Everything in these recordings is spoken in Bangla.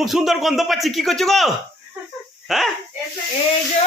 খুব সুন্দর গন্ধ পাচ্ছি, কি করছো গো? হ্যাঁ, এই যে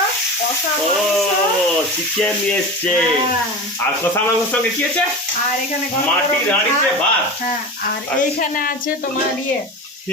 কষা ও মাংস, চিকেন নিয়ে এসছে। হ্যাঁ। আর কষা মাংসের সঙ্গে কি আছে? আর এখানে গরম মাটির গরম হাঁড়িতে ভাত। হ্যাঁ, আর এইখানে আছে তোমার কি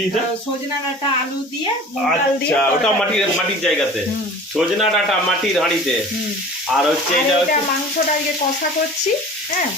এটা? সজনা ডাঁটা আলু দিয়ে মুগ ডাল দিয়ে আচ্ছা, ওটা তরকারি। মাটির জায়গাতে। সজনা ডাঁটা মাটির হাঁড়িতে। হুম। আর হচ্ছে আর এটা এটা মাংসটা আজকে কষা করছি, হ্যাঁ,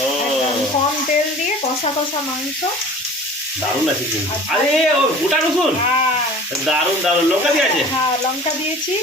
ও একদম কম তেল দিয়ে কষা কষা মাংস। দারুণ আছে কিন্তু। আরে ও গোটা রসুন, হ্যাঁ, দারুণ দারুণ। লঙ্কা দিয়ে আছে? হ্যাঁ, লঙ্কা দিয়েছি,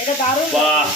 এটা দারুণ। বাহ,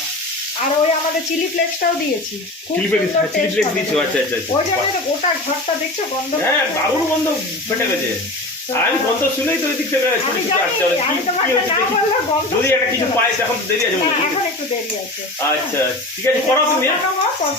আর ওই আমাদের চিলি ফ্লেক্সটাও দিয়েছি, খুব চিলি সুন্দর ফ্লেক্স taste হবে। দিয়েছো? আচ্ছা আচ্ছা আচ্ছা। ওই জন্য তো গোটা ঘরটা দেখছো গন্ধ হ্যাঁ, করছে। দারুণ গন্ধ ফেটে গেছে। আর আমি গন্ধ শুনেই তো ওই দিক থেকে আমি ছুটে জানি, আসছে। আমি তোমাকে না বললে গন্ধ যদি একটা কিছু পাই তখন তো দেরি আছে না, মনে হয়। এখন একটু দেরি আছে। আচ্ছা ঠিক আছে, করো তুমি, হ্যাঁ?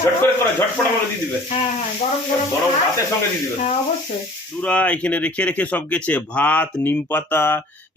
ঝট করে করো, ঝটপট আমাকে দিয়ে দিবে। হ্যাঁ হ্যাঁ, গরম গরম গরম ভাত। ভাতের সঙ্গে দিয়ে দিবে। হ্যাঁ, অবশ্যই। দুরা এখানে রেখে রেখে সব গেছে, ভাত, নিম পাতা,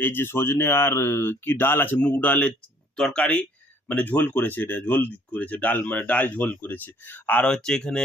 এই যে সজনে, আর কি ডাল আছে, মুগ ডালের তরকারি, মানে ঝোল করেছে, এটা ঝোল করেছে, ডাল মানে ডাল ঝোল করেছে। আর হচ্ছে এখানে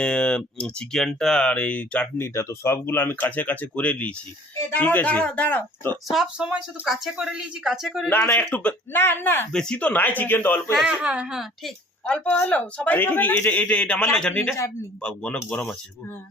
চিকেনটা আর এই চাটনিটা, তো সবগুলো আমি কাছে কাছে করে নিয়েছি। এই ঠিক দাঁড়াও আছে। দাঁড়াও দাঁড়াও, তো- সব সময় শুধু কাছে করে লিয়েছি, কাছে করে না না, লিয়েছি। একটু না না, বেশি তো নাই, চিকেনটা অল্প হ্যাঁ আছে। হ্যাঁ হ্যাঁ, ঠিক, অল্প হলো, সবাই আর এটা খাবে কি, না? এটা আমার না চাটনিটা? চাটনি। অনেক গরম আছে। হ্যাঁ,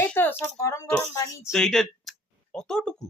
এই তো সব গরম গরম বানিয়েছি। তো এইটা অতটুকু?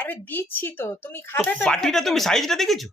আরে দিচ্ছি তো, তুমি তো খাবে তো? বাটিটা তুমি সাইজটা দেখেছো?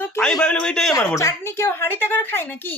তো কি, আমি ভাবলাম এটাই আমার বড়। চাটনি কেউ হাঁড়িতে করে খায় নাকি?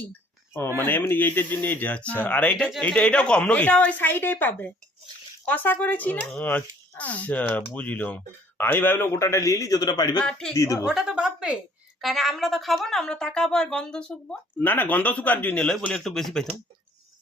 ও মানে এমনি এইটার জন্য এইটা। আচ্ছা, হ্যাঁ, আর এইটা এটার জন্য এটাও কম নাকি? এটা ওই সাইডেই পাবে, কষা করেছি না। আচ্ছা, বুঝলাম। আমি ভাবলাম গোটাটা নিয়ে নিই, যতটা পারবে হ্যাঁ, ঠিক, দিয়ে দেবো। ওটা তো ভাববে, কারণ আমরা তো খাবো না, আমরা তাকাবো আর গন্ধ শুকবো। না না, গন্ধ শুকার জন্য নয়, বলে একটু বেশি পাইতাম।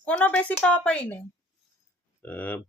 কোনো বেশি পাওয়া পাই নেই।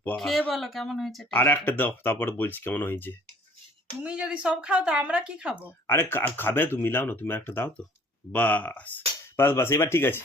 বাহ। খেয়ে বলো কেমন হয়েছে taste আর টা। একটা দাও, তারপরে বলছি কেমন হয়েছে। তুমি যদি সব খাও তো আমরা কি খাবো? আরে খাবে তুমি, মিলাও না, তুমি একটা দাও তো। বাস বাস বাস, এবার ঠিক আছে।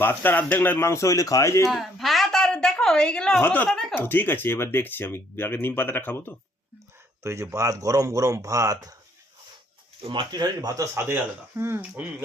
ভাতটার অর্ধেক না মাংস হইলে খাওয়াই যায়। হ্যাঁ, ভাত আর দেখো এইগুলো হয়তো অবস্থা দেখো। ঠিক আছে, এবার দেখছি আমি, আগে নিম পাতাটা খাবো তো। তো এই যে ভাত, গরম গরম ভাত, মাটির হাঁড়ির ভাতটা স্বাদে আলাদা।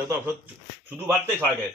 একদম সত্যি, শুধু ভাতটাই খাওয়া যায়।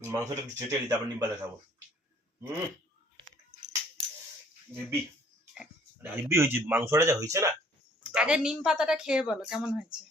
মাংসটা একটু চেটে দিই, তারপর নিম পাতা খাবো। হেব্বি হেব্বি হয়েছে মাংসটা, যা হয়েছে না। আগে নিম পাতাটা খেয়ে বলো কেমন হয়েছে।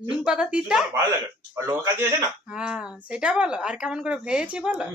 নিম পাতা তিতা, ভালো লাগে। আর লঙ্কা দিয়েছে না। হ্যাঁ সেটা বলো। আর কেমন করে ভেজেছি বলো,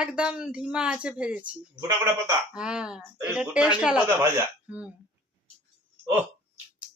একদম ধিমা আছে ভেজেছি। গোটা গোটা পাতা, হ্যাঁ, এই এটা গোটা টেস্ট নিম পাতা আলাদা। ভাজা। ওহ,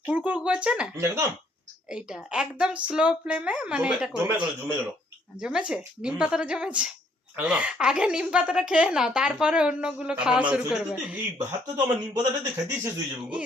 কুড়কুড় করছে না, একদম এইটা একদম স্লো ফ্লেমে, মানে এটা জমে করে গেল, জমে গেল জমেছে, নিম পাতাটা জমেছে। একদম। আগে নিম পাতাটা খেয়ে নাও, তারপরে অন্যগুলো খাওয়া শুরু করবে। এই ভাতটা তো আমার নিম পাতাটা দিয়ে খেতেই শেষ হয়ে যাবে গো।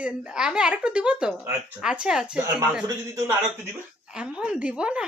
আমি আরেকটু দিব তো, আচ্ছা, আছে আছে, আর চিন্তা মাংসটা নেই। যদি তুমি আরো একটু দিবে। এমন দিব না।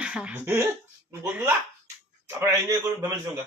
বন্ধুরা, আপনারা এনজয় করুন ফ্যামিলির সঙ্গে।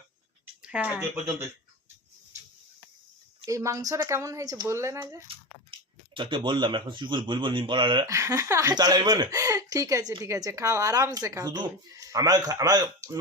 হ্যাঁ, আজকে এই পর্যন্তই। এই মাংসটা কেমন হয়েছে বললে না যে। চারটে বললাম, এখন কি করে বলবো নিম পাতা চালাইবে না। ঠিক আছে ঠিক আছে, খাও আরামসে খাও শুধু তুমি। আমার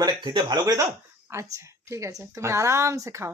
মানে খেতে ভালো করে দাও। আচ্ছা ঠিক আছে, তুমি আরামসে খাও।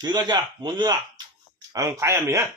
ঠিক আছে বন্ধুরা, এখন খাই আমি, হ্যাঁ।